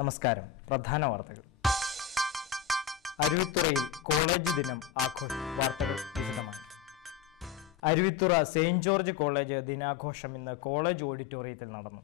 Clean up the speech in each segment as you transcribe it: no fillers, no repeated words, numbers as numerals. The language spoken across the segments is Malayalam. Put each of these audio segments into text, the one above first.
നമസ്കാരം. പ്രധാന വാർത്തകൾ. അരുവിത്തുറയിൽ കോളേജ് ദിനം ആഘോഷം. വാർത്തകൾ വിശദമായി. അരുവിത്തുറ സെയിന്റ് ജോർജ് കോളേജ് ദിനാഘോഷം ഇന്ന് കോളേജ് ഓഡിറ്റോറിയത്തിൽ നടന്നു.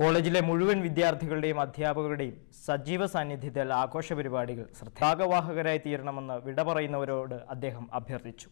കോളേജിലെ മുഴുവൻ വിദ്യാർത്ഥികളുടെയും അധ്യാപകരുടെയും സജീവ സാന്നിധ്യത്തിൽ ആഘോഷ പരിപാടികൾ ഭാഗവാഹകരായി തീരണമെന്ന് വിട പറയുന്നവരോട് അദ്ദേഹം അഭ്യർത്ഥിച്ചു.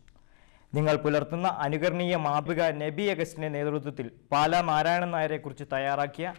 നിങ്ങൾ പുലർത്തുന്ന അനുകരണീയ മാതൃക നബി അഗസ്റ്റിന്റെ നേതൃത്വത്തിൽ പാലാ നാരായണൻ നായരെക്കുറിച്ച് തയ്യാറാക്കിയ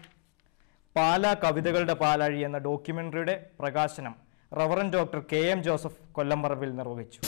പാലാ കവിതകളുടെ പാലാഴി എന്ന ഡോക്യുമെന്ററിയുടെ പ്രകാശനം reverend doctor KM Joseph Kollamparambil നിർവഹിച്ചു.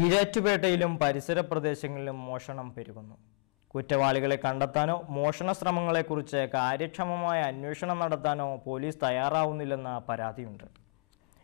ഈരാറ്റുപേട്ടയിലും പരിസര പ്രദേശങ്ങളിലും മോഷണം പെരുകുന്നു. കുറ്റവാളികളെ കണ്ടെത്താനോ മോഷണ ശ്രമങ്ങളെക്കുറിച്ച് കാര്യക്ഷമമായ അന്വേഷണം നടത്താനോ പോലീസ് തയ്യാറാവുന്നില്ലെന്ന പരാതിയുണ്ട്.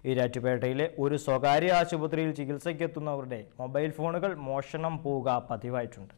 ഈരാറ്റുപേട്ടയിലെ ഒരു സ്വകാര്യ ആശുപത്രിയിൽ ചികിത്സയ്ക്കെത്തുന്നവരുടെ മൊബൈൽ ഫോണുകൾ മോഷണം പോവുക പതിവായിട്ടുണ്ട്.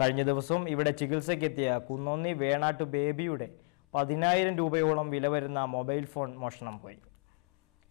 കഴിഞ്ഞ ദിവസം ഇവിടെ ചികിത്സയ്ക്കെത്തിയ കുന്നോന്നി വേണാട്ടു ബേബിയുടെ 10,000 രൂപയോളം വില വരുന്ന മൊബൈൽ ഫോൺ മോഷണം പോയി.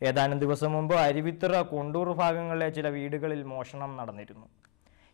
ഏതാനും ദിവസം മുമ്പ് അരുവിത്തുറ കൊണ്ടൂർ ഭാഗങ്ങളിലെ ചില വീടുകളിൽ മോഷണം നടന്നിരുന്നു.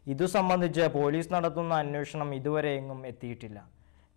ഇതു സംബന്ധിച്ച് പോലീസ് നടത്തുന്ന അന്വേഷണം ഇതുവരെ എങ്ങും എത്തിയിട്ടില്ല.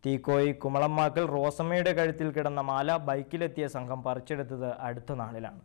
തീക്കോയി കുമളമാക്കൽ റോസമ്മയുടെ കഴുത്തിൽ കിടന്ന മാല ബൈക്കിലെത്തിയ സംഘം പറിച്ചെടുത്തത് അടുത്ത നാളിലാണ്.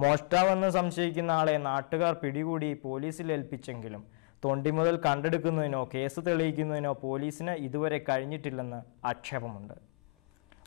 മോഷ്ടാവെന്ന് സംശയിക്കുന്ന ആളെ നാട്ടുകാർ പിടികൂടി പോലീസിൽ ഏൽപ്പിച്ചെങ്കിലും തൊണ്ടി മുതൽ കണ്ടെടുക്കുന്നതിനോ കേസ് തെളിയിക്കുന്നതിനോ പോലീസിന് ഇതുവരെ കഴിഞ്ഞിട്ടില്ലെന്ന് ആക്ഷേപമുണ്ട്.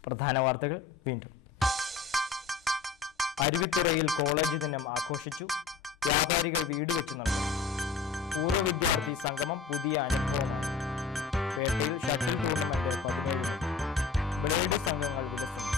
പ്രധാന വാർത്തകൾ വീണ്ടും. അരുവിത്തുറയിൽ കോളേജ് ദിനം ആഘോഷിച്ചു. വ്യാപാരികൾ വീട് വെച്ച് നൽകി. പൂർവ്വ വിദ്യാർത്ഥി സംഗമം പുതിയ അനുഭവമാണ്. പേട്ടയിൽ ഷട്ടിൽ ടൂർണമെന്റ് 17 ബ്ലേഡ് സംഘങ്ങൾ വികസനം.